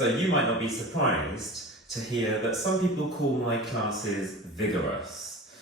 So you might not be surprised to hear that some people call my classes vigorous,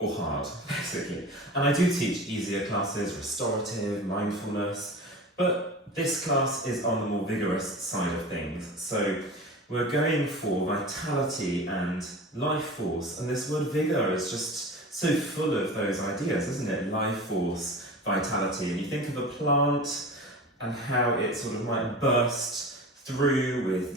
or hard, basically. And I do teach easier classes, restorative, mindfulness, but this class is on the more vigorous side of things. So we're going for vitality and life force, and this word vigour is just so full of those ideas, isn't it? Life force, vitality, and you think of a plant and how it sort of might burst through with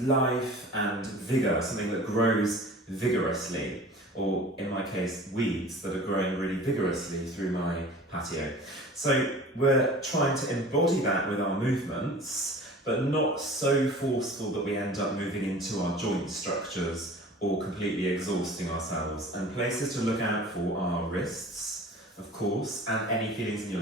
life and vigour, something that grows vigorously, or in my case, weeds that are growing really vigorously through my patio. So we're trying to embody that with our movements, but not so forceful that we end up moving into our joint structures or completely exhausting ourselves. And places to look out for are wrists, of course, and any feelings in your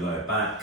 lower back,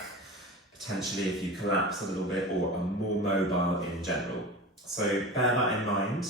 potentially if you collapse a little bit or are more mobile in general. So bear that in mind.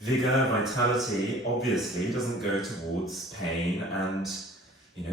Vigour, vitality, obviously doesn't go towards pain and,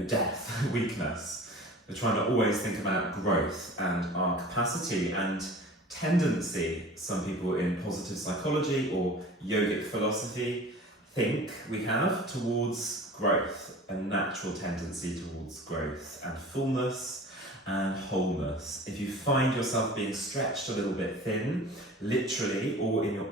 death, weakness. We're trying to always think about growth and our capacity and tendency. Some people in positive psychology or yogic philosophy think we have towards growth, a natural tendency towards growth and fullness and wholeness. If you find yourself being stretched a little bit thin, literally, or in your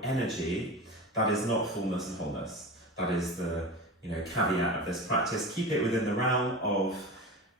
energy, that is not fullness and wholeness. That is the caveat of this practice. Keep it within the realm of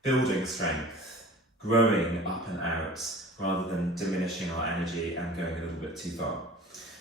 building strength, growing up and out, rather than diminishing our energy and going a little bit too far.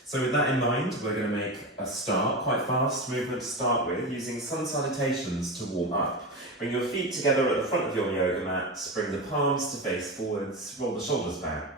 So with that in mind, we're going to make a start, quite fast movement to start with, using sun salutations to warm up. Bring your feet together at the front of your yoga mat, bring the palms to face forwards, roll the shoulders back.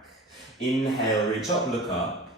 Inhale, reach up, look up.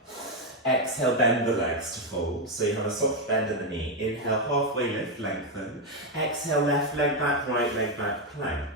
Exhale, bend the legs to fold, so you have a soft bend in the knee. Inhale, halfway lift, lengthen. Exhale, left leg back, right leg back, plank.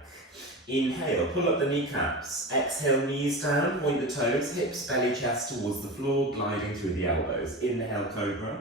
Inhale, pull up the kneecaps. Exhale, knees down, point the toes, hips, belly, chest towards the floor, gliding through the elbows. Inhale, cobra.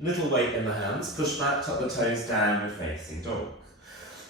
Little weight in the hands, push back, tuck the toes down, facing dog.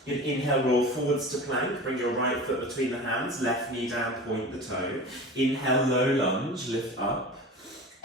Inhale, roll forwards to plank, bring your right foot between the hands, left knee down, point the toe. Inhale, low lunge, lift up.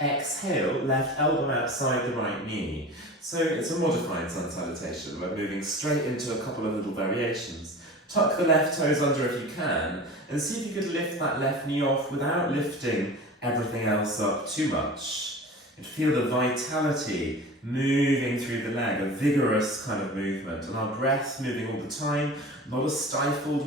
Exhale, left elbow outside the right knee. So it's a modified sun salutation. We're moving straight into a couple of little variations. Tuck the left toes under if you can, and see if you could lift that left knee off without lifting everything else up too much. And feel the vitality moving through the leg, a vigorous kind of movement, and our breath moving all the time, not a stifled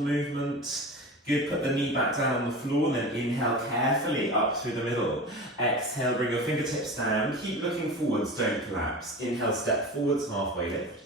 movement. Good, put the knee back down on the floor, and then inhale carefully up through the middle. Exhale, bring your fingertips down, keep looking forwards, don't collapse. Inhale, step forwards, halfway lift.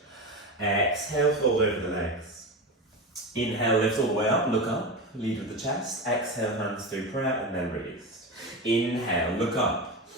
Exhale, fold over the legs. Inhale, lift all the way up, look up, lead with the chest. Exhale, hands through prayer, and then release. Inhale, look up,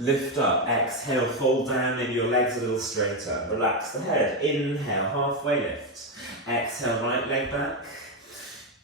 lift up. Exhale, fold down, maybe your legs a little straighter. Relax the head. Inhale, halfway lift. Exhale, right leg back.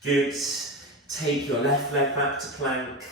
Good. Take your left leg back to plank.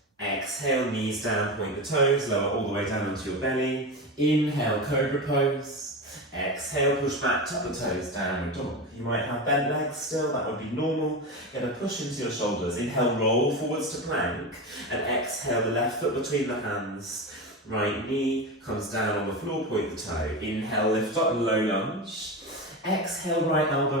Exhale, knees down, point the toes, lower all the way down onto your belly. Inhale, cobra pose. Exhale, push back, tuck the toes, downward dog. You might have bent legs still, that would be normal. Get a push into your shoulders. Inhale, roll forwards to plank. And exhale, the left foot between the hands. Right knee comes down on the floor, point the toe. Inhale, lift up, low lunge. Exhale, right elbow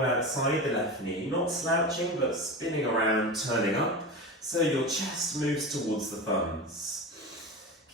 outside the left knee. Not slouching, but spinning around, turning up. So your chest moves towards the thumbs.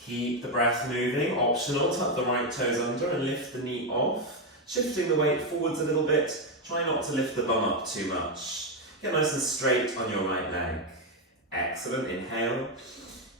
Keep the breath moving, optional, tuck the right toes under and lift the knee off. Shifting the weight forwards a little bit, try not to lift the bum up too much. Get nice and straight on your right leg. Excellent, inhale.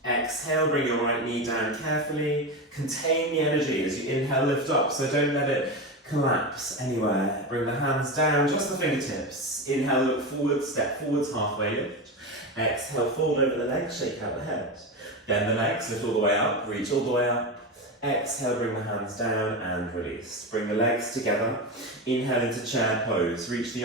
Exhale, bring your right knee down carefully. Contain the energy as you inhale, lift up, so don't let it collapse anywhere. Bring the hands down, just the fingertips. Inhale, look forwards, step forwards, halfway lift. Exhale, fold over the legs, shake out the head. Bend the legs, lift all the way up, reach all the way up. Exhale, bring the hands down and release. Bring the legs together. Inhale into chair pose. Reach the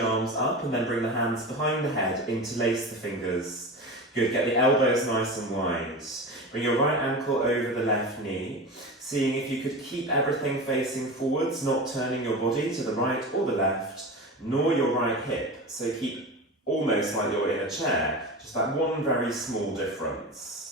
arms up and then bring the hands behind the head. Interlace the fingers. Good, get the elbows nice and wide. Bring your right ankle over the left knee. Seeing if you could keep everything facing forwards, not turning your body to the right or the left, nor your right hip. So keep almost like you're in a chair. Just that one very small difference.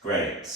Great.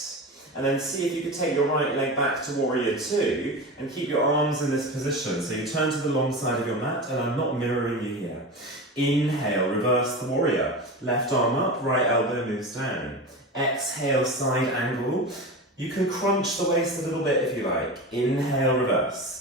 And then see if you could take your right leg back to warrior two and keep your arms in this position. So you turn to the long side of your mat, and I'm not mirroring you here. Inhale, reverse the warrior. Left arm up, right elbow moves down. Exhale, side angle. You can crunch the waist a little bit if you like. Inhale, reverse.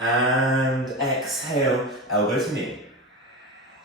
And exhale, elbow to knee.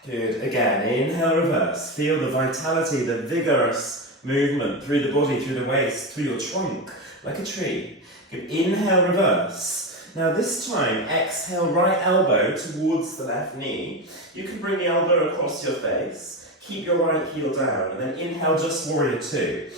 Good, again, inhale, reverse. Feel the vitality, the vigorous movement through the body, through the waist, through your trunk, like a tree. Good, inhale, reverse. Now this time, exhale, right elbow towards the left knee. You can bring the elbow across your face. Keep your right heel down, and then inhale, just warrior two.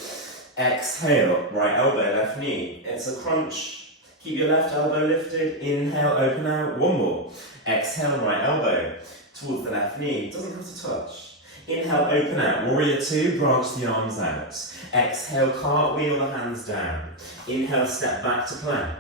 Exhale, right elbow, left knee. It's a crunch. Keep your left elbow lifted. Inhale, open out. One more. Exhale, right elbow towards the left knee. Doesn't have to touch. Inhale, open out. Warrior two, branch the arms out. Exhale, cartwheel the hands down. Inhale, step back to plank.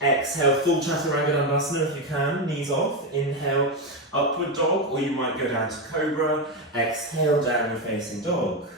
Exhale, full chaturanga dandasana if you can. Knees off. Inhale, upward dog, or you might go down to cobra. Exhale, downward facing dog.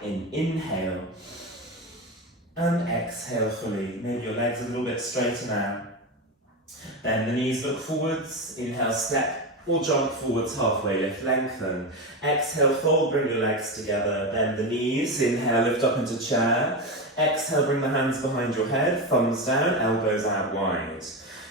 Inhale. And exhale fully. Maybe your legs a little bit straighter now. Then the knees look forwards. Inhale, step or jump forwards, halfway lift, lengthen. Exhale, fold, bring your legs together. Bend the knees. Inhale, lift up into chair. Exhale, bring the hands behind your head, thumbs down, elbows out wide.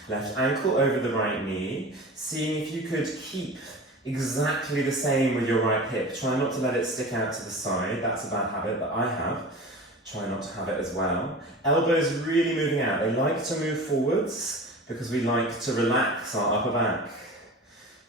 Left ankle over the right knee. Seeing if you could keep exactly the same with your right hip. Try not to let it stick out to the side. That's a bad habit that I have. Try not to have it as well. Elbows really moving out. They like to move forwards because we like to relax our upper back.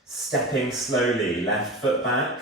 Stepping slowly, left foot back,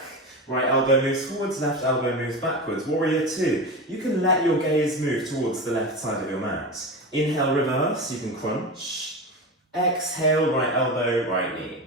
right elbow moves forwards, left elbow moves backwards. Warrior two. You can let your gaze move towards the left side of your mat. Inhale, reverse, you can crunch. Exhale, right elbow, right knee.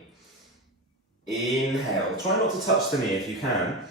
Inhale, try not to touch the knee if you can.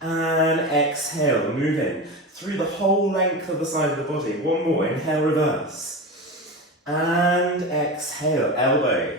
And exhale, moving through the whole length of the side of the body. One more, inhale, reverse. And exhale, elbow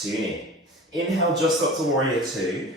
to knee. Inhale, just up to warrior two.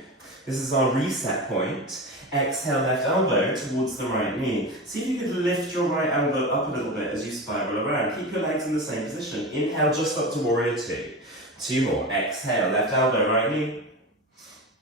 This is our reset point. Exhale, left elbow towards the right knee. See if you could lift your right elbow up a little bit as you spiral around. Keep your legs in the same position. Inhale, just up to warrior two. Two more. Exhale, left elbow, right knee.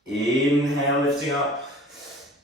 Inhale, lifting up.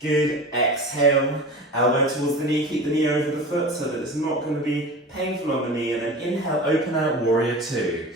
Good. Exhale, elbow towards the knee. Keep the knee over the foot so that it's not going to be painful on the knee. And then inhale, open out, warrior two.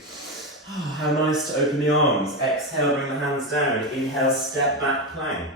Oh, how nice to open the arms. Exhale, bring the hands down. Inhale, step back, plank.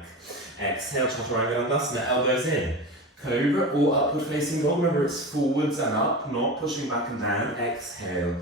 Exhale, chaturanga dandasana, elbows in. Cobra or upward facing dog. Remember, it's forwards and up, not pushing back and down. Exhale,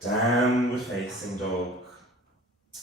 downward facing dog.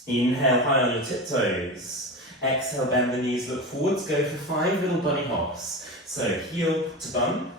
Inhale, high on your tiptoes. Exhale, bend the knees, look forwards. Go for 5 little bunny hops. So heel to bum,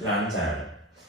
land down.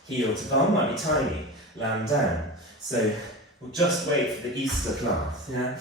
Heel to bum, might be tiny, land down. So we'll just wait for the Easter class, yeah?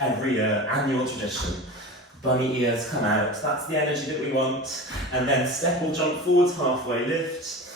Every annual tradition. Bunny ears come out, that's the energy that we want. And then step or jump forwards, halfway lift.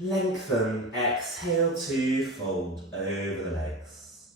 Lengthen, exhale to fold over the legs.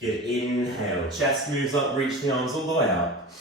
Good, inhale, chest moves up, reach the arms all the way up.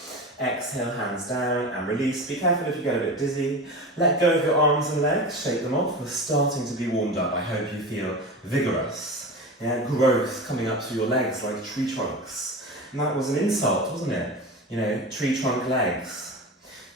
Exhale, hands down and release. Be careful if you get a bit dizzy. Let go of your arms and legs, shake them off. We're starting to be warmed up. I hope you feel vigorous. Yeah, growth coming up through your legs like tree trunks. And that was an insult, wasn't it? You know, tree trunk legs.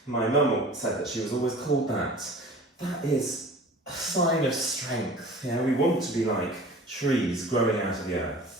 My mum said that she was always called that. That is a sign of strength. Yeah, we want to be like trees growing out of the earth.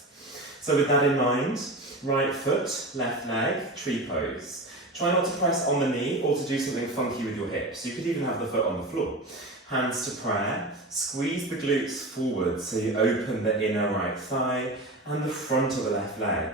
So with that in mind, right foot, left leg, tree pose. Try not to press on the knee or to do something funky with your hips. You could even have the foot on the floor. Hands to prayer. Squeeze the glutes forward so you open the inner right thigh and the front of the left leg.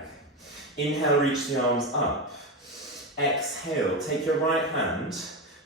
Inhale, reach the arms up. Exhale, take your right hand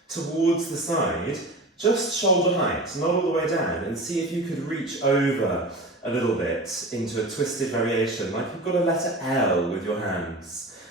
towards the side, just shoulder height, not all the way down, and see if you could reach over a little bit into a twisted variation, like you've got a letter L with your hands.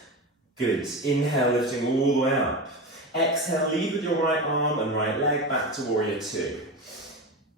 Good. Inhale, lifting all the way up. Exhale, lead with your right arm and right leg back to warrior two.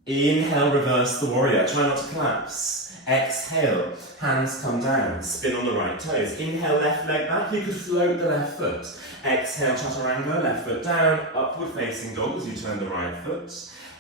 Inhale, reverse the warrior. Try not to collapse. Exhale, hands come down, spin on the right toes. Inhale, left leg back. You could float the left foot. Exhale, chaturanga, left foot down, upward facing dog as you turn the right foot.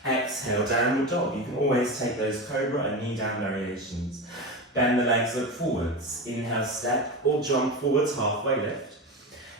Exhale, downward dog. You can always take those cobra and knee down variations. Bend the legs, look forwards. Inhale, step or jump forwards, halfway lift.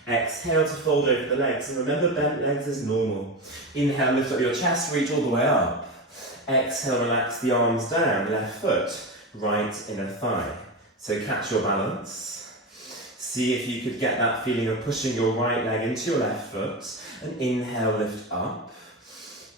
Exhale to fold over the legs, and remember bent legs is normal. Inhale, lift up your chest, reach all the way up. Exhale, relax the arms down, left foot, right inner thigh. So catch your balance. See if you could get that feeling of pushing your right leg into your left foot, and inhale, lift up.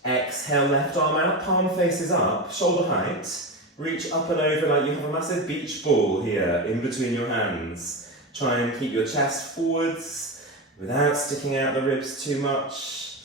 Exhale, left arm out, palm faces up, shoulder height. Reach up and over like you have a massive beach ball here in between your hands. Try and keep your chest forwards without sticking out the ribs too much.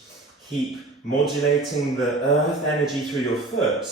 Keep modulating the earth energy through your foot,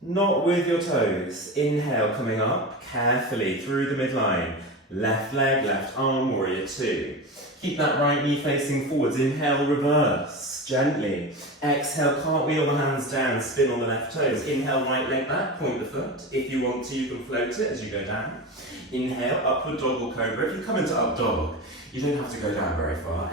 not with your toes. Inhale, coming up carefully through the midline. Left leg, left arm, warrior two. Keep that right knee facing forwards. Inhale, reverse, gently. Exhale, cartwheel the hands down, spin on the left toes. Inhale, right leg back, point the foot. If you want to, you can float it as you go down. Inhale, upward dog or cobra. If you come into up dog, you don't have to go down very far.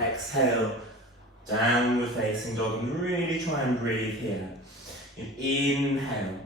Exhale, downward facing dog, and really try and breathe here. Inhale.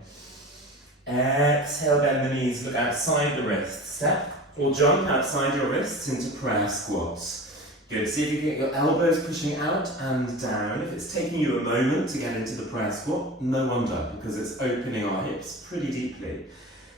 Exhale, bend the knees, look outside the wrists. Step or jump outside your wrists into prayer squats. Good, see if you can get your elbows pushing out and down. If it's taking you a moment to get into the prayer squat, no wonder, because it's opening our hips pretty deeply.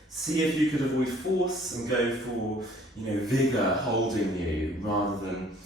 See if you could avoid force and go for, vigour holding you rather than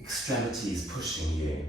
extremities pushing you.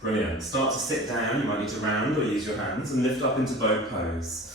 Brilliant. Start to sit down. You might need to round or use your hands and lift up into boat pose.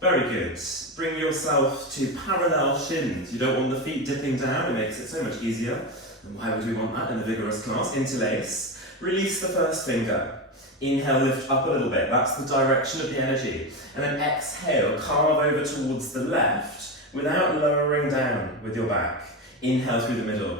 Very good. Bring yourself to parallel shins. You don't want the feet dipping down. It makes it so much easier. And why would we want that in a vigorous class? Interlace. Release the first finger. Inhale, lift up a little bit. That's the direction of the energy. And then exhale, carve over towards the left without lowering down with your back. Inhale through the middle.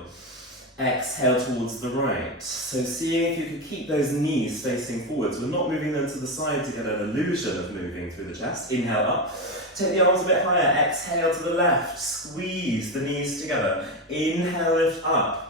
Exhale towards the right. So seeing if you can keep those knees facing forwards. We're not moving them to the side to get an illusion of moving through the chest. Inhale up. Take the arms a bit higher. Exhale to the left. Squeeze the knees together. Inhale, lift up.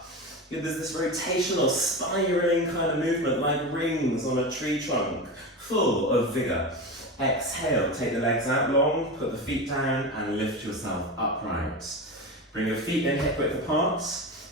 There's this rotational, spiraling kind of movement like rings on a tree trunk, full of vigour. Exhale, take the legs out long, put the feet down and lift yourself upright. Bring your feet in hip width apart,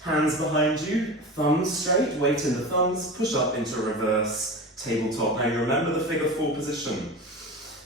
hands behind you, thumbs straight, weight in the thumbs, push up into reverse tabletop. Now you remember the figure four position.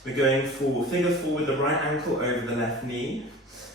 We're going for figure four with the right ankle over the left knee.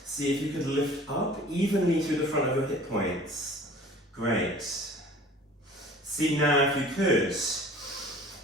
See if you could lift up evenly through the front of your hip points. Great. See now if you could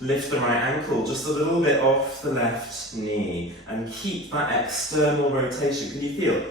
lift the right ankle just a little bit off the left knee and keep that external rotation. Can you feel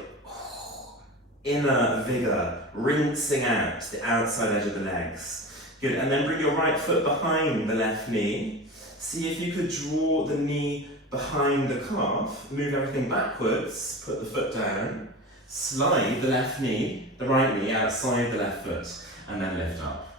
inner vigour rinsing out the outside edge of the legs? Good, and then bring your right foot behind the left knee. See if you could draw the knee behind the calf, move everything backwards, put the foot down, slide the left knee, the right knee outside the left foot, and then lift up.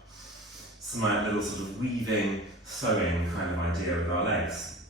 Some like little sort of weaving, sewing kind of idea with our legs.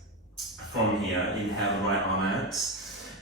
From here, inhale the right arm out.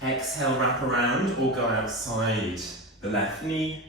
Exhale, wrap around or go outside the left knee.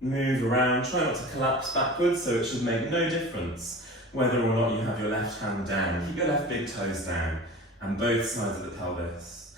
Move around, try not to collapse backwards, so it should make no difference whether or not you have your left hand down. Keep your left big toes down and both sides of the pelvis.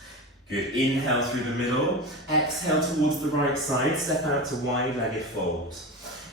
Good, inhale through the middle. Exhale towards the right side, step out to wide-legged fold.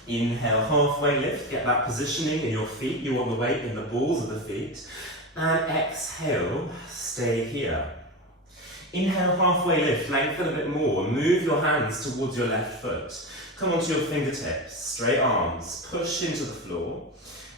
Inhale, halfway lift, get that positioning in your feet. You want the weight in the balls of the feet. And exhale, stay here. Inhale, halfway lift, lengthen a bit more. Move your hands towards your left foot. Come onto your fingertips, straight arms, push into the floor.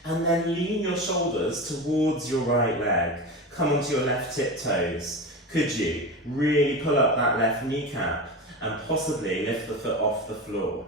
And then lean your shoulders towards your right leg. Come onto your left tiptoes. Could you really pull up that left kneecap and possibly lift the foot off the floor?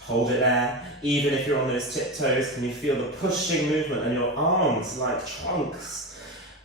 Hold it there. Even if you're on those tiptoes, can you feel the pushing movement and your arms like trunks?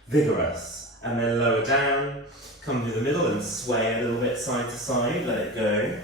Vigorous. And then lower down, come through the middle and sway a little bit side to side, let it go.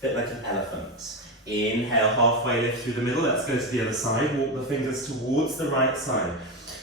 Bit like an elephant. Inhale, halfway lift through the middle. Let's go to the other side. Walk the fingers towards the right side.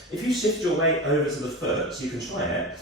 If you shift your weight over to the foot, you can try it.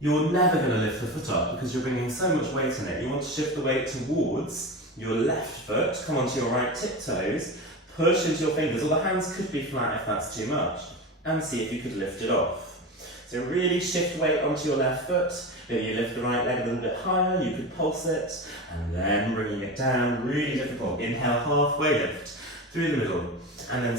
You're never going to lift the foot up because you're bringing so much weight in it. You want to shift the weight towards your left foot, come onto your right tiptoes, push into your fingers, or the hands could be flat if that's too much, and see if you could lift it off. So really shift weight onto your left foot. Maybe you lift the right leg a little bit higher, you could pulse it, and then bringing it down, really difficult. Inhale, halfway lift through the middle, and then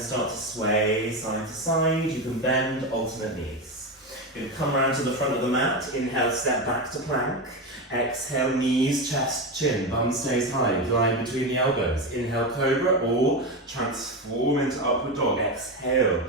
start to sway side to side. You can bend alternate knees. You're going to come around to the front of the mat, inhale, step back to plank. Exhale, knees, chest, chin, bum stays high, glide between the elbows. Inhale, cobra, or transform into upward dog. Exhale,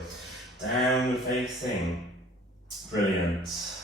downward facing. Brilliant.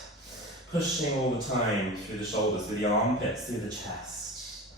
Pushing all the time through the shoulders, through the armpits, through the chest.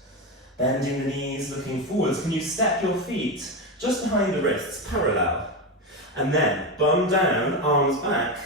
Bending the knees, looking forwards. Can you step your feet just behind the wrists, parallel? And then bum down, arms back,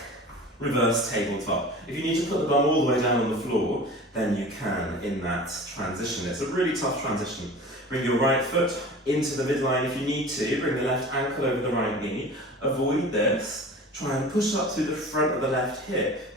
reverse tabletop. If you need to put the bum all the way down on the floor, then you can in that transition. It's a really tough transition. Bring your right foot into the midline if you need to. Bring the left ankle over the right knee. Avoid this. Try and push up through the front of the left hip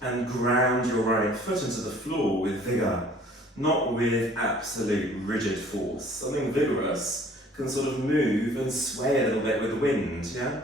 and ground your right foot into the floor with vigour, not with absolute rigid force. Something vigorous can sort of move and sway a little bit with the wind, yeah?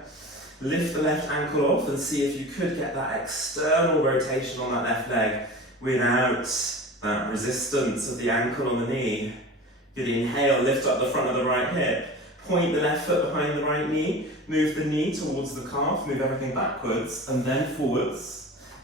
Lift the left ankle off and see if you could get that external rotation on that left leg without that resistance of the ankle on the knee. Good, inhale, lift up the front of the right hip, point the left foot behind the right knee, move the knee towards the calf, move everything backwards and then forwards.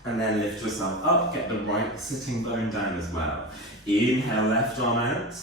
And then lift yourself up, get the right sitting bone down as well. Inhale, left arm out.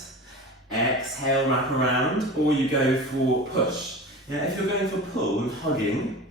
Exhale, wrap around, or you go for push. Yeah, if you're going for pull and hugging,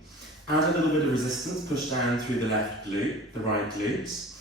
add a little bit of resistance, push down through the left glute, the right glute,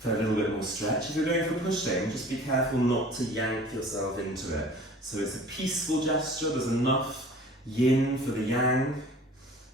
for a little bit more stretch. If you're going for pushing, just be careful not to yank yourself into it. So it's a peaceful gesture, there's enough yin for the yang,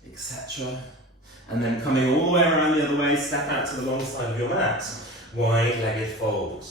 etc. And then coming all the way around the other way, step out to the long side of your mat. Wide-legged fold.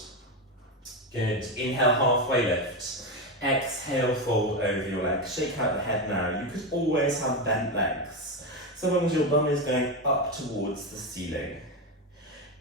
Good. Inhale, halfway lift. Exhale, fold over your legs. Shake out the head now. You could always have bent legs, so long as your bum is going up towards the ceiling.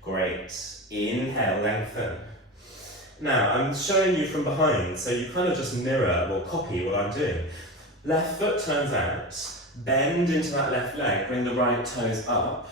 Great. Inhale, lengthen. Now, I'm showing you from behind, so you kind of just mirror or copy what I'm doing. Left foot turns out. Bend into that left leg, bring the right toes up,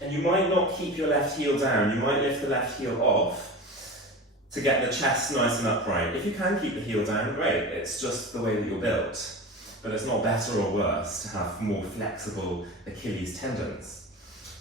and you might not keep your left heel down, you might lift the left heel off to get the chest nice and upright. If you can keep the heel down, great, it's just the way that you're built, but it's not better or worse to have more flexible Achilles tendons.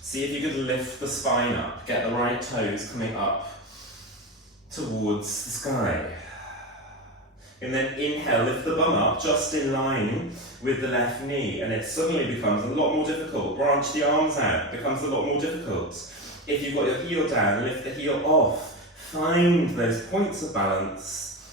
See if you could lift the spine up, get the right toes coming up towards the sky. And then inhale, lift the bum up, just in line with the left knee, and it suddenly becomes a lot more difficult. Branch the arms out, becomes a lot more difficult. If you've got your heel down, lift the heel off. Find those points of balance,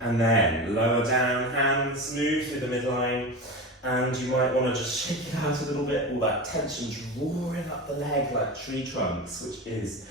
and then lower down, hands move through the midline, and you might want to just shake it out a little bit, all that tension drawing up the leg like tree trunks, which is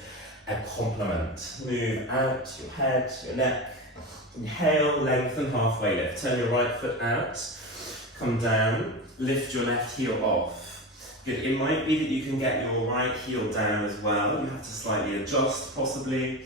a compliment. Move out your head, your neck. Inhale, lengthen, halfway lift. Turn your right foot out, come down, lift your left heel off. Good, it might be that you can get your right heel down as well. You have to slightly adjust, possibly.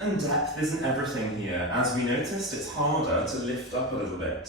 And depth isn't everything here. As we noticed, it's harder to lift up a little bit.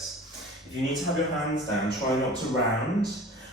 If you need to have your hands down, try not to round,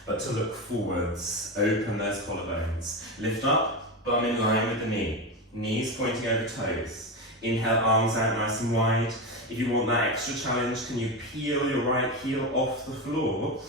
but to look forwards. Open those collarbones. Lift up, bum in line with the knee. Knees pointing over toes. Inhale, arms out nice and wide. If you want that extra challenge, can you peel your right heel off the floor?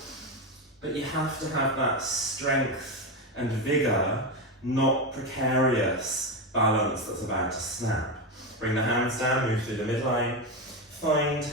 But you have to have that strength and vigour, not precarious balance that's about to snap. Bring the hands down, move through the midline. Find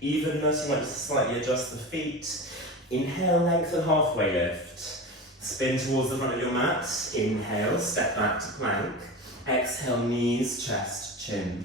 evenness, you might just slightly adjust the feet. Inhale, lengthen, halfway lift. Spin towards the front of your mat. Inhale, step back to plank. Exhale, knees, chest, chin.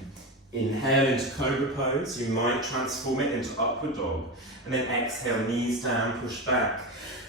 Inhale into cobra pose. You might transform it into upward dog. And then exhale, knees down, push back.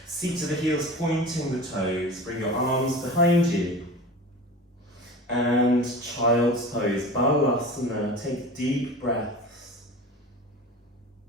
Seat to the heels, pointing the toes. Bring your arms behind you. And child's pose, balasana. Take deep breaths.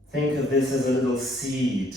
Think of this as a little seed.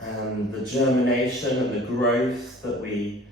And the germination and the growth that we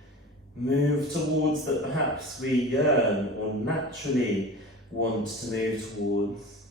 move towards, that perhaps we yearn or naturally want to move towards,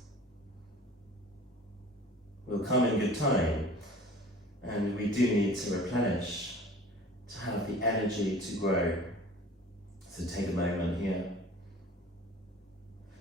will come in good time, and we do need to replenish to have the energy to grow. So take a moment here.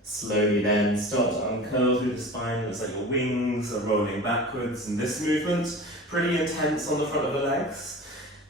Slowly then start to uncurl through the spine. Looks like your wings are rolling backwards in this movement. Pretty intense on the front of the legs.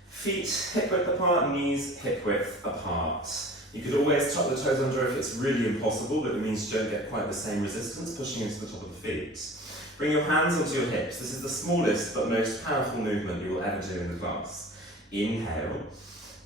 Feet hip width apart, knees hip width apart. You could always tuck the toes under if it's really impossible, but it means you don't get quite the same resistance pushing into the top of the feet. Bring your hands onto your hips. This is the smallest but most powerful movement you will ever do in the class. Inhale.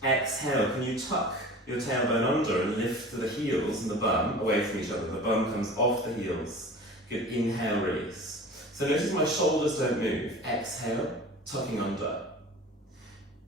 Exhale. Can you tuck your tailbone under and lift the heels and the bum away from each other? The bum comes off the heels. Good. Inhale, release. So notice my shoulders don't move. Exhale, tucking under.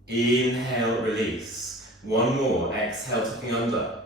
Inhale, release. One more. Exhale, tucking under.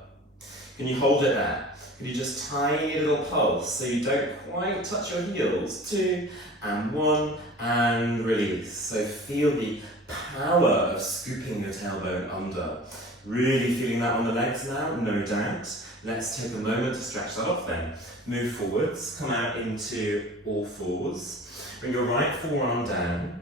Can you hold it there? Can you just tiny little pulse so you don't quite touch your heels? 2 and 1 and release. So feel the power of scooping your tailbone under. Really feeling that on the legs now, no doubt. Let's take a moment to stretch that off then. Move forwards, come out into all fours. Bring your right forearm down.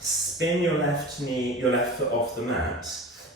Spin your left knee, your left foot off the mat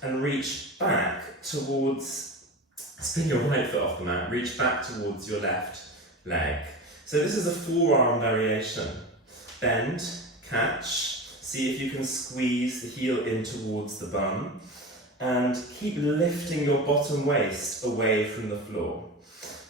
and reach back towards, spin your right foot off the mat, reach back towards your left leg. So this is a forearm variation. Bend, catch, see if you can squeeze the heel in towards the bum and keep lifting your bottom waist away from the floor.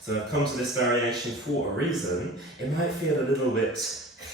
So I've come to this variation for a reason. It might feel a little bit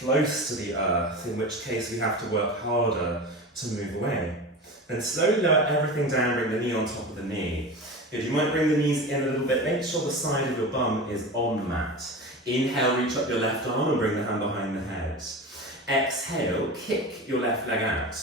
close to the earth, in which case we have to work harder to move away. Then slowly lower everything down, bring the knee on top of the knee. Good, you might bring the knees in a little bit, make sure the side of your bum is on the mat. Inhale, reach up your left arm and bring the hand behind the head. Exhale, kick your left leg out.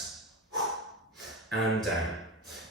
And down.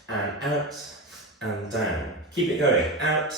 And out, and down. Keep it going. Out,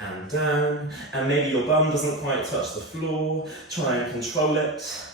and down. And maybe your bum doesn't quite touch the floor. Try and control it.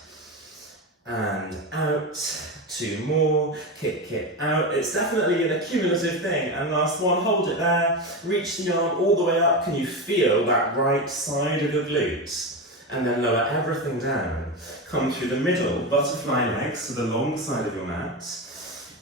And out. 2 more. Kick it out. It's definitely an accumulative thing. And last one, hold it there. Reach the arm all the way up. Can you feel that right side of your glute? And then lower everything down. Come through the middle, butterfly legs to the long side of your mat.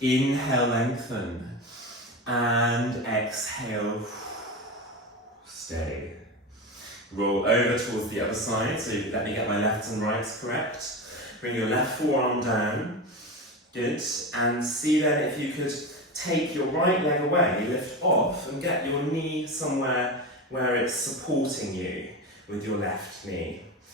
Inhale, lengthen. And exhale, steady. Roll over towards the other side, so let me get my lefts and rights correct. Bring your left forearm down, good, and see then if you could take your right leg away, lift off, and get your knee somewhere where it's supporting you with your left knee.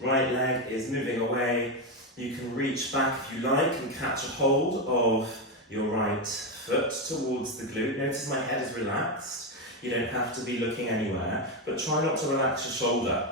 Right leg is moving away. You can reach back if you like and catch a hold of your right foot towards the glute. Notice my head is relaxed. You don't have to be looking anywhere, but try not to relax your shoulder.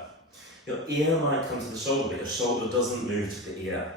Your ear might come to the shoulder, but your shoulder doesn't move to the ear.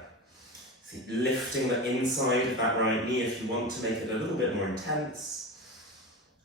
See, lifting the inside of that right knee if you want to make it a little bit more intense.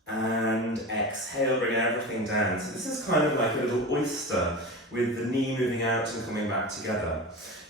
And exhale, bring everything down. So this is kind of like a little oyster with the knee moving out and coming back together.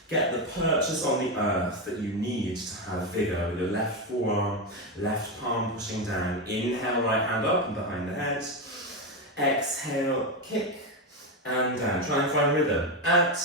Get the purchase on the earth that you need to have vigour with your left forearm, left palm pushing down. Inhale, right hand up and behind the head. Exhale, kick and down. Try and find rhythm. Out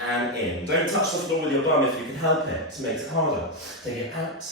and in. Don't touch the floor with your bum if you can help it. It makes it harder. Take it out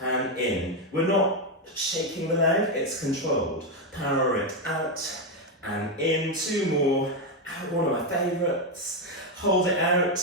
and in. We're not shaking the leg, it's controlled. Power it out and in. 2 more. Out, one of my favourites. Hold it out.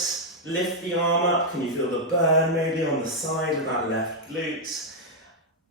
Lift the arm up. Can you feel the burn maybe on the side of that left glute?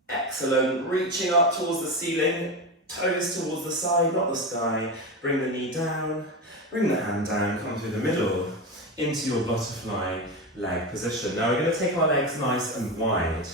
Excellent. Reaching up towards the ceiling, toes towards the side, not the sky. Bring the knee down, bring the hand down, come through the middle into your butterfly leg position. Now we're going to take our legs nice and wide.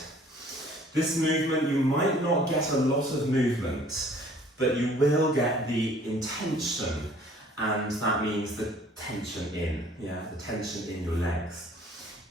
This movement, you might not get a lot of movement, but you will get the intention. And that means the tension in, the tension in your legs.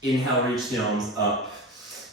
Inhale, reach the arms up.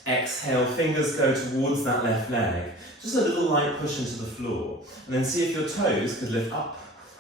Exhale, fingers go towards that left leg. Just a little light push into the floor. And then see if your toes could lift up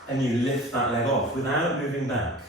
and you lift that leg off without moving back.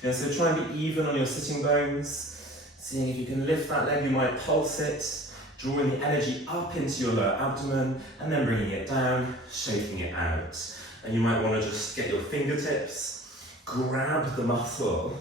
So try and be even on your sitting bones. Seeing if you can lift that leg, you might pulse it. Drawing the energy up into your lower abdomen and then bringing it down, shaking it out. And you might want to just get your fingertips, grab the muscle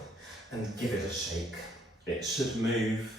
and give it a shake. It should move.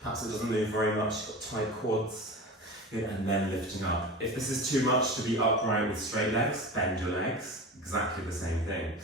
Perhaps it doesn't move very much, you've got tight quads. Good, and then lifting up. If this is too much to be upright with straight legs, bend your legs. Exactly the same thing.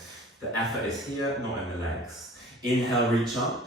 The effort is here, not in the legs. Inhale, reach up.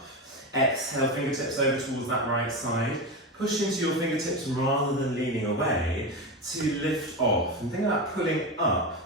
Exhale, fingertips over towards that right side. Push into your fingertips rather than leaning away to lift off. And think about pulling up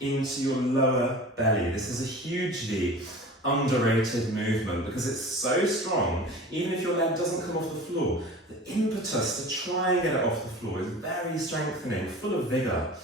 into your lower belly. This is a hugely underrated movement because it's so strong. Even if your leg doesn't come off the floor, the impetus to try and get it off the floor is very strengthening, full of vigour.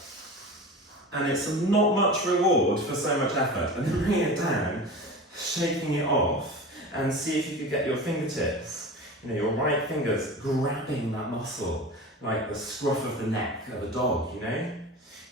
And it's not much reward for so much effort. And then bring it down, shaking it off, and see if you could get your fingertips, your right fingers grabbing that muscle, like the scruff of the neck of a dog,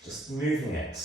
just moving it.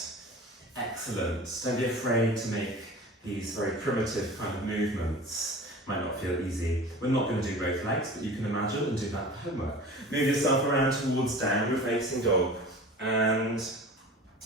Excellent. Don't be afraid to make these very primitive kind of movements. Might not feel easy. We're not going to do both legs, but you can imagine and do that homework. Move yourself around towards downward facing dog, and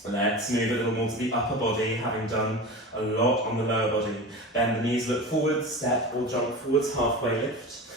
let's move a little more to the upper body, having done a lot on the lower body. Bend the knees, look forwards, step or jump forwards, halfway lift.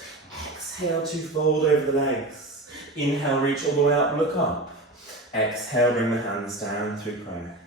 Exhale to fold over the legs. Inhale, reach all the way up, look up. Exhale, bring the hands down through prayer.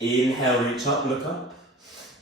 Inhale, reach up, look up.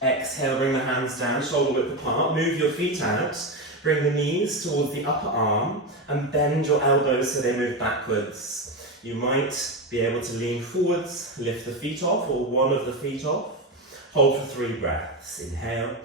Exhale, bring the hands down, shoulder width apart. Move your feet out. Bring the knees towards the upper arm and bend your elbows so they move backwards. You might be able to lean forwards, lift the feet off or one of the feet off. Hold for 3 breaths. Inhale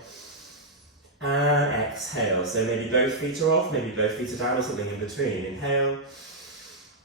and exhale. So maybe both feet are off, maybe both feet are down or something in between. Inhale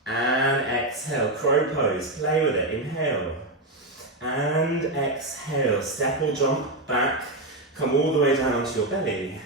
and exhale. Crow pose. Play with it. Inhale and exhale. Step or jump back. Come all the way down onto your belly.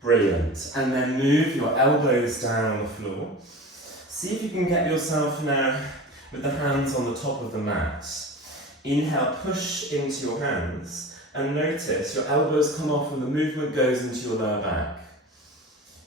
Brilliant. And then move your elbows down on the floor. See if you can get yourself now with the hands on the top of the mat. Inhale, push into your hands and notice your elbows come off and the movement goes into your lower back.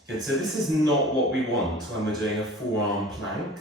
Good, so this is not what we want when we're doing a forearm plank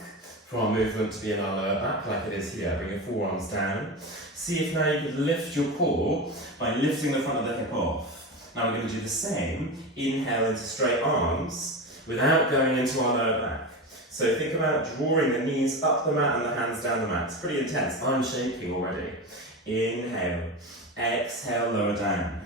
for our movement to be in our lower back like it is here. Bring your forearms down. See if now you could lift your core by lifting the front of the hip off. Now we're going to do the same. Inhale into straight arms without going into our lower back. So think about drawing the knees up the mat and the hands down the mat. It's pretty intense. I'm shaking already. Inhale. Exhale, lower down.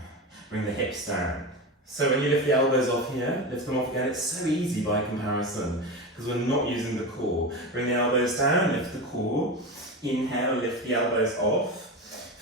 Bring the hips down. So when you lift the elbows off here, lift them off again. It's so easy by comparison because we're not using the core. Bring the elbows down, lift the core. Inhale, lift the elbows off.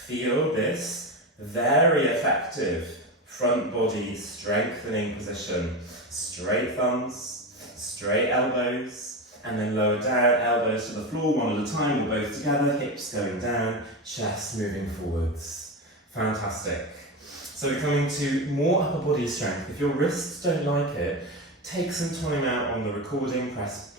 Feel this very effective front body strengthening position. Straight thumbs, straight elbows. And then lower down, elbows to the floor, one at a time, or both together, hips going down, chest moving forwards. Fantastic. So we're coming to more upper body strength. If your wrists don't like it, take some time out on the recording, press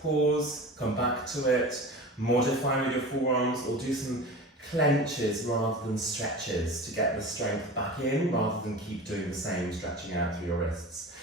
pause, come back to it, modify with your forearms, or do some clenches rather than stretches to get the strength back in, rather than keep doing the same, stretching out through your wrists.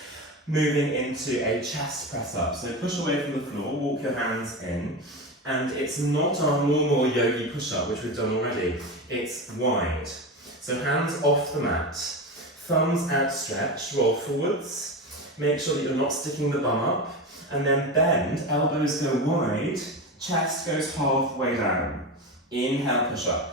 Moving into a chest press up. So push away from the floor, walk your hands in, and it's not our normal yogi push up, which we've done already. It's wide. So hands off the mat, thumbs outstretched, roll forwards, make sure that you're not sticking the bum up, and then bend, elbows go wide, chest goes halfway down. Inhale, push up.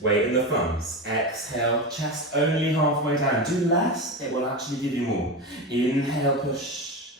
Weight in the thumbs. Exhale, chest only halfway down. Do less, it will actually give you more. Inhale, push.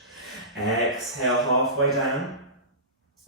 Exhale, halfway down.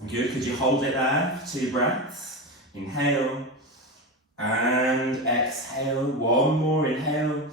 Good, could you hold it there for 2 breaths? Inhale. And exhale, one more. Inhale.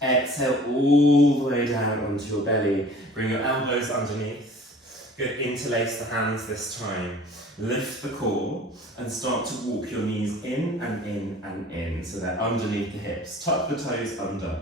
Exhale, all the way down onto your belly. Bring your elbows underneath. Good, interlace the hands this time. Lift the core and start to walk your knees in and in and in so they're underneath the hips. Tuck the toes under.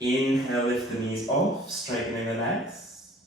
Inhale, lift the knees off, straightening the legs.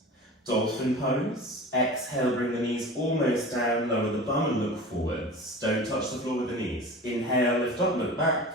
Dolphin pose. Exhale, bring the knees almost down, lower the bum and look forwards. Don't touch the floor with the knees. Inhale, lift up, look back.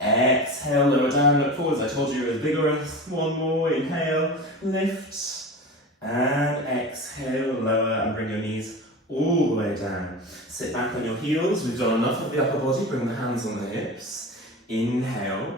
Exhale, lower down, look forwards. I told you it was vigorous. One more. Inhale, lift. And exhale, lower and bring your knees all the way down. Sit back on your heels. We've done enough of the upper body. Bring the hands on the hips. Inhale.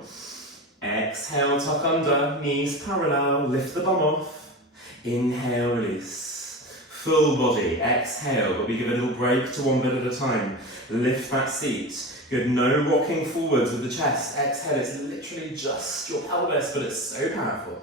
Exhale, tuck under. Knees parallel. Lift the bum off. Inhale, release. Full body, exhale, but we give a little break to one bit at a time. Lift that seat. Good, no rocking forwards with the chest. Exhale, it's literally just your pelvis, but it's so powerful.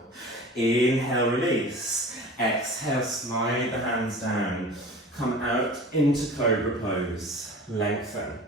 Inhale, release. Exhale, slide the hands down. Come out into cobra pose. Lengthen.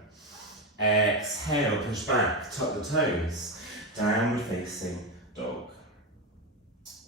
Exhale, push back, tuck the toes. Downward facing dog.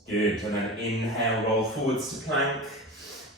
Good, and then inhale, roll forwards to plank.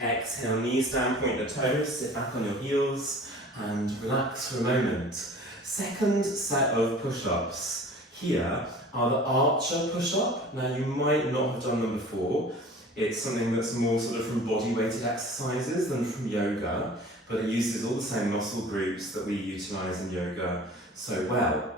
Exhale, knees down, point the toes, sit back on your heels, and relax for a moment. Second set of push-ups. Here are the archer push-up. Now you might not have done them before. It's something that's more sort of from body-weighted exercises than from yoga, but it uses all the same muscle groups that we utilise in yoga so well.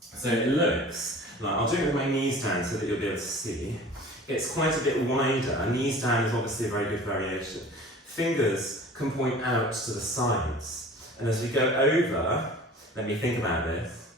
So it looks like, I'll do it with my knees down so that you'll be able to see. It's quite a bit wider. Knees down is obviously a very good variation. Fingers can point out to the sides. And as we go over, let me think about this,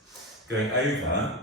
going over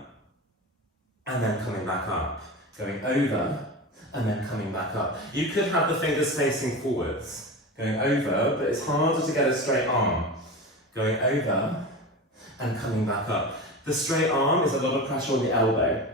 and then coming back up. Going over and then coming back up. You could have the fingers facing forwards, going over, but it's harder to get a straight arm. Going over and coming back up. The straight arm is a lot of pressure on the elbow.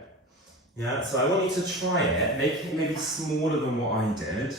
Yeah, so I want you to try it, make it maybe smaller than what I did,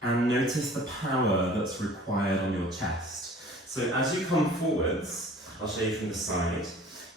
and notice the power that's required on your chest. So as you come forwards, I'll show you from the side,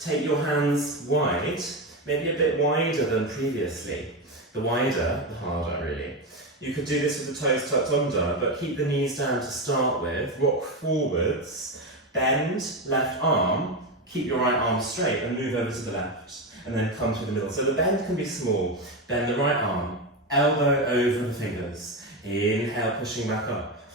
take your hands wide, maybe a bit wider than previously. The wider, the harder really. You could do this with the toes tucked under, but keep the knees down to start with, rock forwards, bend left arm, keep your right arm straight and move over to the left. And then come through the middle. So the bend can be small. Bend the right arm, elbow over the fingers. Inhale, pushing back up.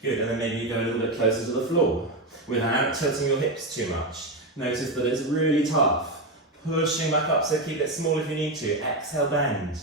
Good, and then maybe you go a little bit closer to the floor without tilting your hips too much. Notice that it's really tough. Pushing back up, so keep it small if you need to. Exhale, bend.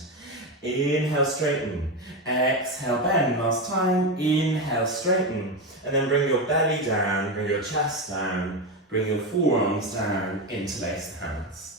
Inhale, straighten. Exhale, bend. Last time. Inhale, straighten. And then bring your belly down, bring your chest down, bring your forearms down, interlace the hands.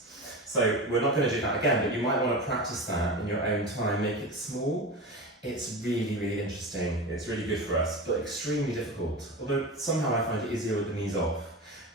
So we're not going to do that again, but you might want to practice that in your own time. Make it small. It's really, really interesting. It's really good for us, but extremely difficult. Although somehow I find it easier with the knees off.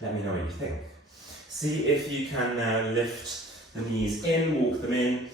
Let me know what you think. See if you can now lift the knees in, walk them in.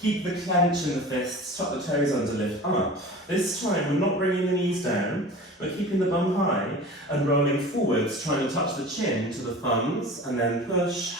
Keep the clench in the fists, tuck the toes under, lift up. This time we're not bringing the knees down, we're keeping the bum high and rolling forwards, trying to touch the chin to the thumbs, and then push.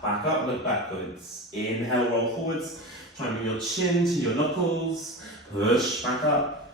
Back up, look backwards. Inhale, roll forwards. Try and bring your chin to your knuckles. Push back up.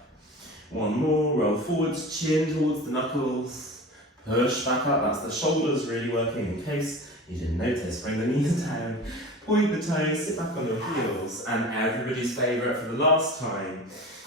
One more, roll forwards, chin towards the knuckles. Push back up, that's the shoulders really working in case you didn't notice. Bring the knees down, point the toes, sit back on your heels. And everybody's favourite for the last time,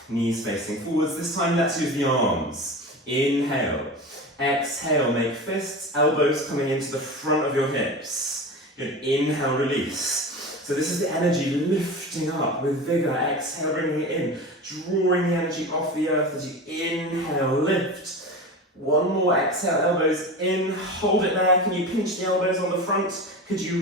knees facing forwards. This time let's use the arms. Inhale. Exhale, make fists, elbows coming into the front of your hips. Good, inhale, release. So this is the energy lifting up with vigour. Exhale, bringing it in, drawing the energy off the earth as you inhale, lift. One more, exhale, elbows in, hold it there. Can you pinch the elbows on the front? Could you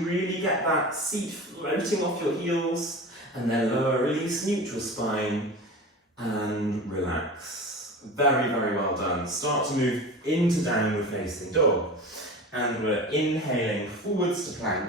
really get that seat floating off your heels? And then lower, release, neutral spine, and relax. Very, very well done. Start to move into downward facing dog. And we're inhaling forwards to plank.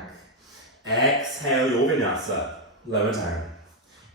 Exhale your vinyasa, lower down.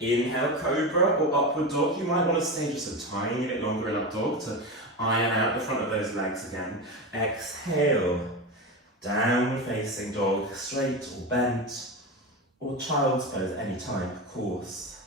Inhale cobra or upward dog. You might want to stay just a tiny bit longer in up dog to iron out the front of those legs again. Exhale, downward facing dog, straight or bent, or child's pose, any type, of course.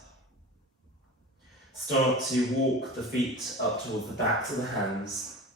Start to walk the feet up towards the backs of the hands.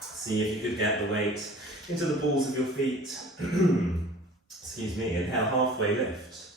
See if you could get the weight into the balls of your feet. Excuse me, inhale, halfway lift.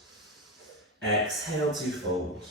Exhale to fold.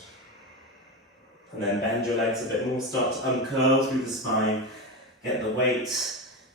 And then bend your legs a bit more, start to uncurl through the spine. Get the weight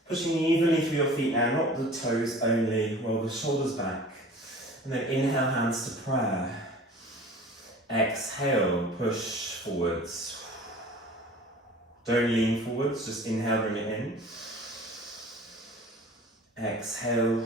pushing evenly through your feet now, not the toes only, roll the shoulders back. And then inhale, hands to prayer. Exhale, push forwards. Don't lean forwards, just inhale, bring it in. Exhale,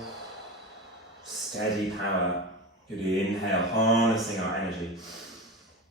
steady power. Good, inhale, harnessing our energy.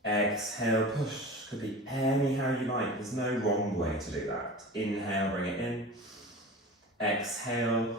Exhale, push. Could be anyhow you like. There's no wrong way to do that. Inhale, bring it in. Exhale,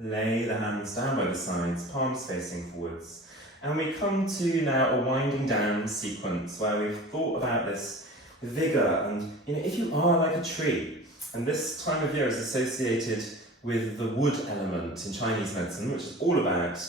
lay the hands down by the sides, palms facing forwards. And we come to now a winding down sequence where we've thought about this vigour. And if you are like a tree, and this time of year is associated with the wood element in Chinese medicine, which is all about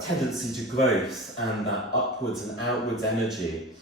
tendency to growth and that upwards and outwards energy.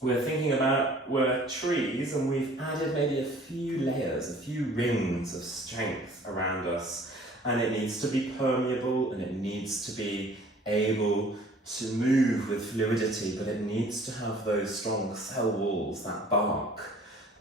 We're thinking about we're trees and we've added maybe a few layers, a few rings of strength around us, and it needs to be permeable and it needs to be able to move with fluidity, but it needs to have those strong cell walls, that bark,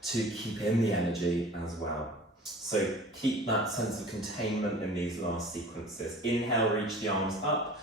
to keep in the energy as well. So keep that sense of containment in these last sequences. Inhale, reach the arms up.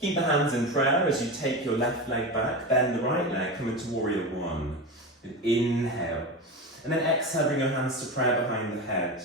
Keep the hands in prayer as you take your left leg back, bend the right leg, come into warrior one. Inhale. And then exhale, bring your hands to prayer behind the head.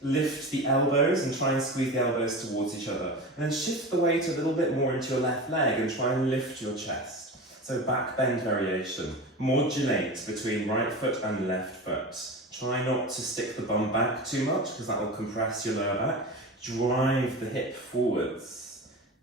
Lift the elbows and try and squeeze the elbows towards each other. And then shift the weight a little bit more into your left leg and try and lift your chest. So back bend variation. Modulate between right foot and left foot. Try not to stick the bum back too much because that will compress your lower back. Drive the hip forwards.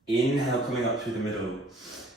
Inhale, coming up through the middle.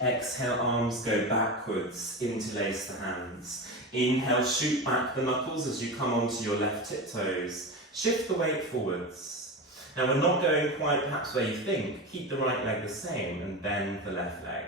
Exhale, arms go backwards, interlace the hands. Inhale, shoot back the knuckles as you come onto your left tiptoes. Shift the weight forwards. Now we're not going quite perhaps where you think. Keep the right leg the same and bend the left leg.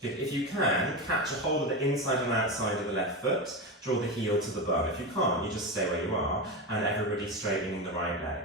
If you can, catch a hold of the inside and outside of the left foot. Draw the heel to the bum. If you can't, you just stay where you are and everybody straightening the right leg.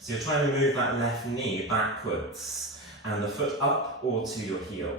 So you're trying to move that left knee backwards and the foot up or to your heel.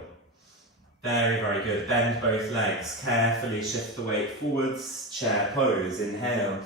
Very, very good. Bend both legs. Carefully shift the weight forwards. Chair pose. Inhale.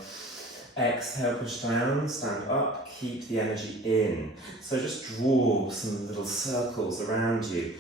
Exhale, push down, stand up, keep the energy in. So just draw some little circles around you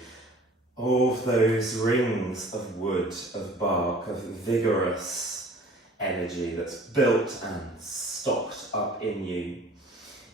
of those rings of wood, of bark, of vigorous energy that's built and stocked up in you.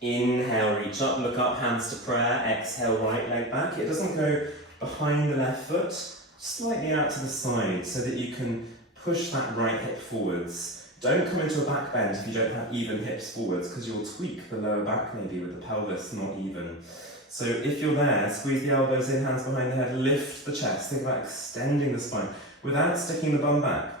Inhale, reach up, look up, hands to prayer. Exhale, right leg back. It doesn't go behind the left foot, slightly out to the side so that you can push that right hip forwards. Don't come into a back bend if you don't have even hips forwards because you'll tweak the lower back maybe with the pelvis not even. So if you're there, squeeze the elbows in, hands behind the head, lift the chest, think about extending the spine without sticking the bum back.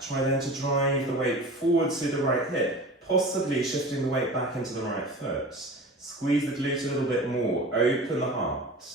Try then to drive the weight forwards through the right hip, possibly shifting the weight back into the right foot. Squeeze the glute a little bit more, open the heart.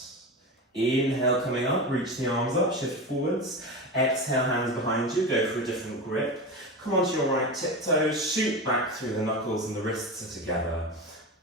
Inhale, coming up, reach the arms up, shift forwards. Exhale, hands behind you, go for a different grip. Come onto your right tiptoes, shoot back through the knuckles and the wrists are together.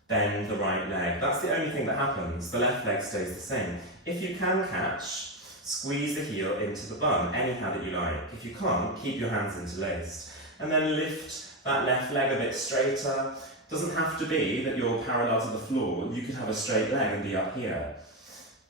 Bend the right leg. That's the only thing that happens. The left leg stays the same. If you can catch, squeeze the heel into the bum, anyhow that you like. If you can't, keep your hands interlaced. And then lift that left leg a bit straighter. Doesn't have to be that you're parallel to the floor. You could have a straight leg and be up here.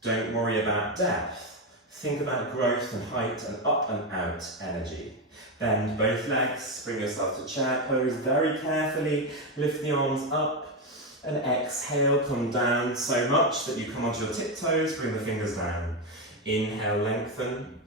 Don't worry about depth. Think about growth and height and up and out energy. Bend both legs, bring yourself to chair pose very carefully, lift the arms up and exhale, come down so much that you come onto your tiptoes, bring the fingers down. Inhale, lengthen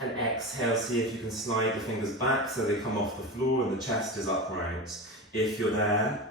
and exhale, see if you can slide the fingers back so they come off the floor and the chest is upright. If you're there,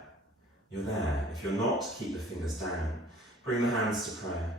you're there. If you're not, keep the fingers down. Bring the hands to prayer.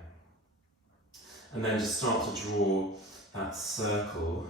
And then just start to draw that circle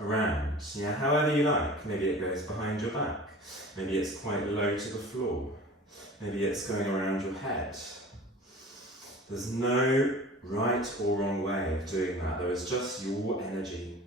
around, yeah, however you like. Maybe it goes behind your back, maybe it's quite low to the floor, maybe it's going around your head. There's no right or wrong way of doing that. There is just your energy,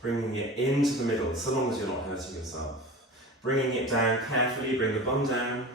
bringing it into the middle, so long as you're not hurting yourself. Bringing it down carefully, bring the bum down,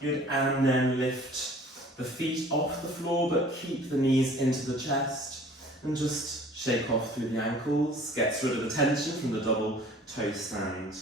good, and then lift the feet off the floor, but keep the knees into the chest, and just shake off through the ankles, gets rid of the tension from the double toe stand.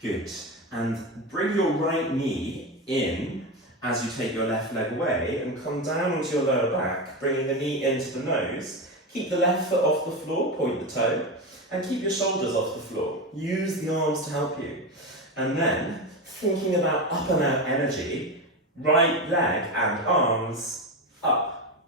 Good. And bring your right knee in as you take your left leg away and come down onto your lower back, bringing the knee into the nose. Keep the left foot off the floor, point the toe, and keep your shoulders off the floor. Use the arms to help you. And then, thinking about up and out energy, right leg and arms up.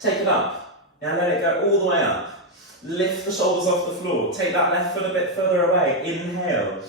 Take it up, and let it go all the way up. Lift the shoulders off the floor. Take that left foot a bit further away. Inhale.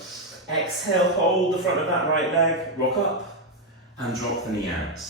Exhale, hold the front of that right leg. Rock up and drop the knee out.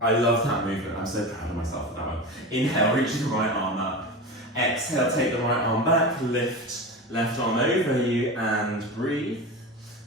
I love that movement. I'm so proud of myself for that one. Inhale, reach the right arm up. Exhale, take the right arm back. Lift left arm over you and breathe.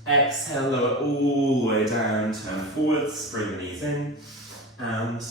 Exhale, lower all the way down. Turn forwards, bring the knees in. And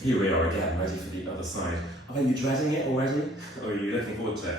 here we are again, ready for the other side. Are you dreading it already? Or are you looking forward to it?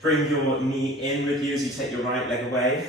Bring your knee in with you as you take your right leg away.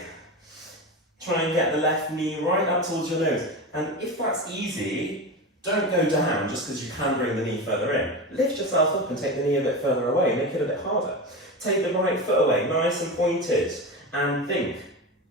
Try and get the left knee right up towards your nose. And if that's easy, don't go down just because you can bring the knee further in. Lift yourself up and take the knee a bit further away, make it a bit harder. Take the right foot away, nice and pointed. And think,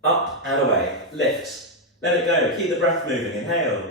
up and away, lift. Let it go, keep the breath moving, inhale.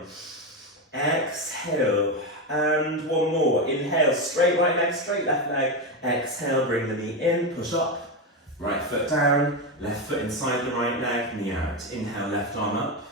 Exhale. And one more. Inhale, straight right leg, straight left leg. Exhale, bring the knee in, push up. Right foot down, left foot inside the right leg, knee out. Inhale, left arm up.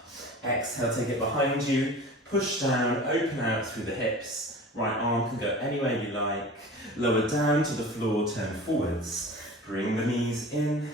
Exhale, take it behind you. Push down, open out through the hips. Right arm can go anywhere you like. Lower down to the floor, turn forwards. Bring the knees in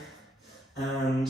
and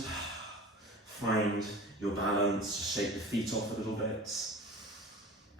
find your balance. Just shake the feet off a little bit.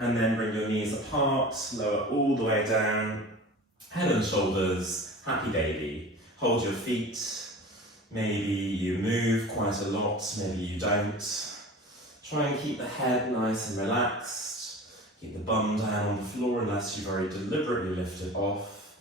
And then bring your knees apart, lower all the way down, head and shoulders, happy baby. Hold your feet, maybe you move quite a lot, maybe you don't. Try and keep the head nice and relaxed. Keep the bum down on the floor unless you very deliberately lift it off.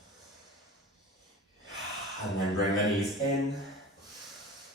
And then bring the knees in.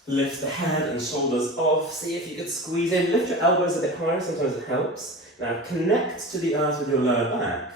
Lift the head and shoulders off. See if you could squeeze in. Lift your elbows a bit higher, sometimes it helps. Now connect to the earth with your lower back.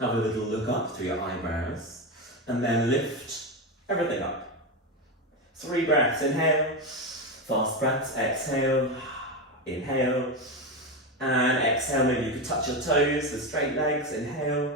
Have a little look up through your eyebrows. And then lift everything up. 3 breaths. Inhale. Fast breaths. Exhale. Inhale. And exhale. Maybe you could touch your toes with straight legs. Inhale.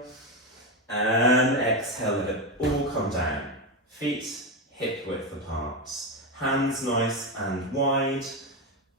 And exhale. Let it all come down. Feet hip width apart. Hands nice and wide.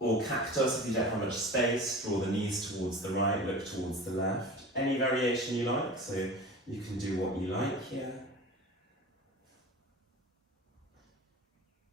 Or cactus if you don't have much space, draw the knees towards the right, look towards the left. Any variation you like, so you can do what you like here.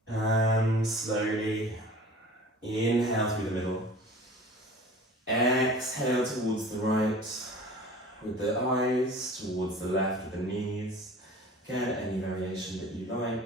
And slowly inhale through the middle. Exhale towards the right, with the eyes towards the left with the knees. Again, any variation that you like.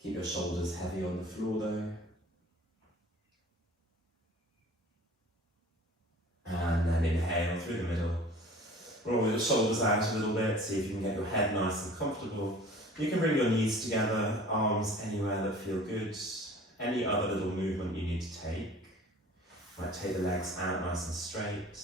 Keep your shoulders heavy on the floor though. And then inhale through the middle. Roll your shoulders out a little bit, see if you can get your head nice and comfortable. You can bring your knees together, arms anywhere that feel good. Any other little movement you need to take. Might take the legs out nice and straight.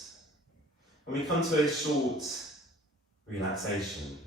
When we come to a short relaxation,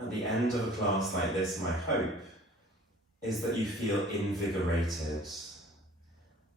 at the end of a class like this, my hope is that you feel invigorated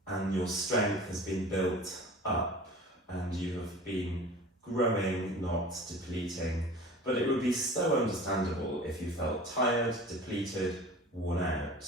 and your strength has been built up and you have been growing, not depleting. But it would be so understandable if you felt tired, depleted, worn out.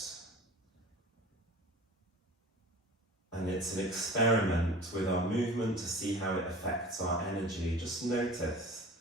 And it's an experiment with our movement to see how it affects our energy. Just notice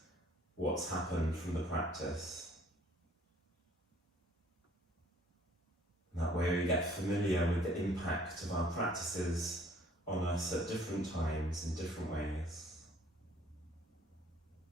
what's happened from the practice. That way we get familiar with the impact of our practices on us at different times in different ways.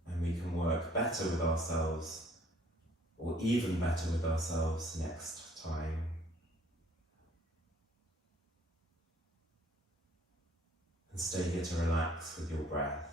And we can work better with ourselves, or even better with ourselves next time. And stay here to relax with your breath.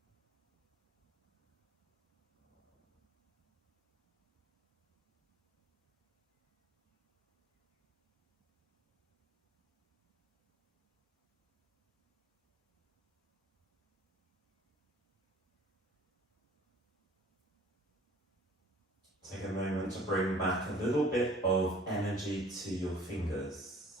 Take a moment to bring back a little bit of energy to your fingers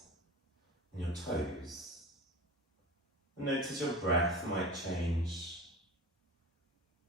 and your toes. And notice your breath might change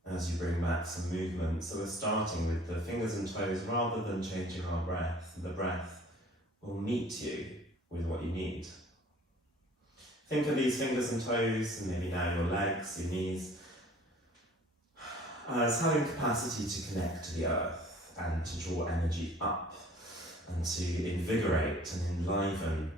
as you bring back some movement. So we're starting with the fingers and toes rather than changing our breath. The breath will meet you with what you need. Think of these fingers and toes, and maybe now your legs, your knees, as having capacity to connect to the earth and to draw energy up and to invigorate and enliven.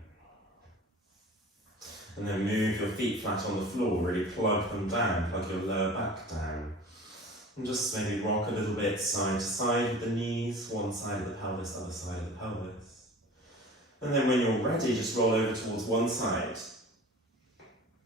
And then move your feet flat on the floor, really plug them down, plug your lower back down. And just maybe rock a little bit side to side with the knees, one side of the pelvis, other side of the pelvis. And then when you're ready, just roll over towards one side.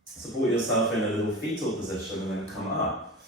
Support yourself in a little fetal position and then come up.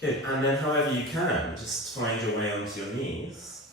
Good, and then however you can, just find your way onto your knees.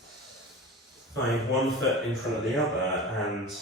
Find one foot in front of the other and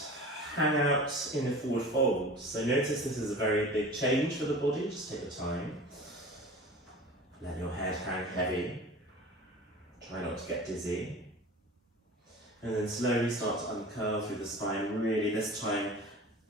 hang out in a forward fold. So notice this is a very big change for the body, just take your time. Let your head hang heavy. Try not to get dizzy. And then slowly start to uncurl through the spine. Really, this time,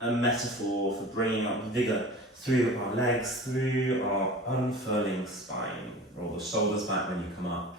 a metaphor for bringing up vigour through our legs, through our unfurling spine. Roll the shoulders back when you come up.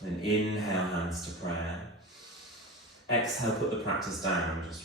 Then inhale, hands to prayer. Exhale, put the practice down. Just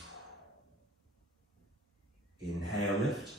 inhale, lift.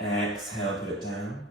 Exhale, put it down.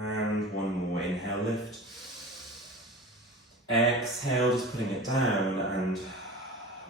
And one more, inhale, lift. Exhale, just putting it down and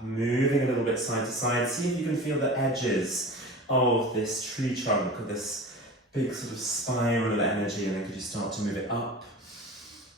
moving a little bit side to side. See if you can feel the edges of this tree trunk, of this big sort of spiral of energy, and then could you start to move it up,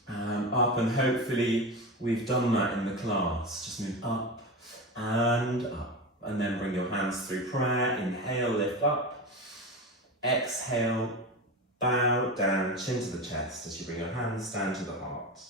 up, and hopefully we've done that in the class. Just move up, and then bring your hands through prayer. Inhale, lift up. Exhale, bow down, chin to the chest as you bring your hands down to the heart.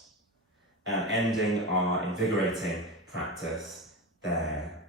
And ending our invigorating practice there.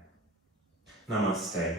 Namaste.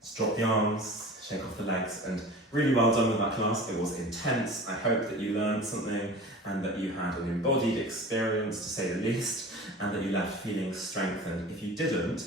Just drop the arms, shake off the legs, and really well done with that class. It was intense. I hope that you learned something and that you had an embodied experience, to say the least, and that you left feeling strengthened. If you didn't,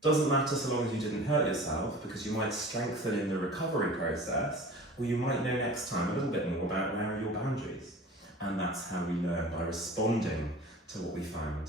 doesn't matter so long as you didn't hurt yourself, because you might strengthen in the recovery process, or you might know next time a little bit more about where are your boundaries. And that's how we learn, by responding to what we find.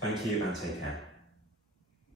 Thank you and take care.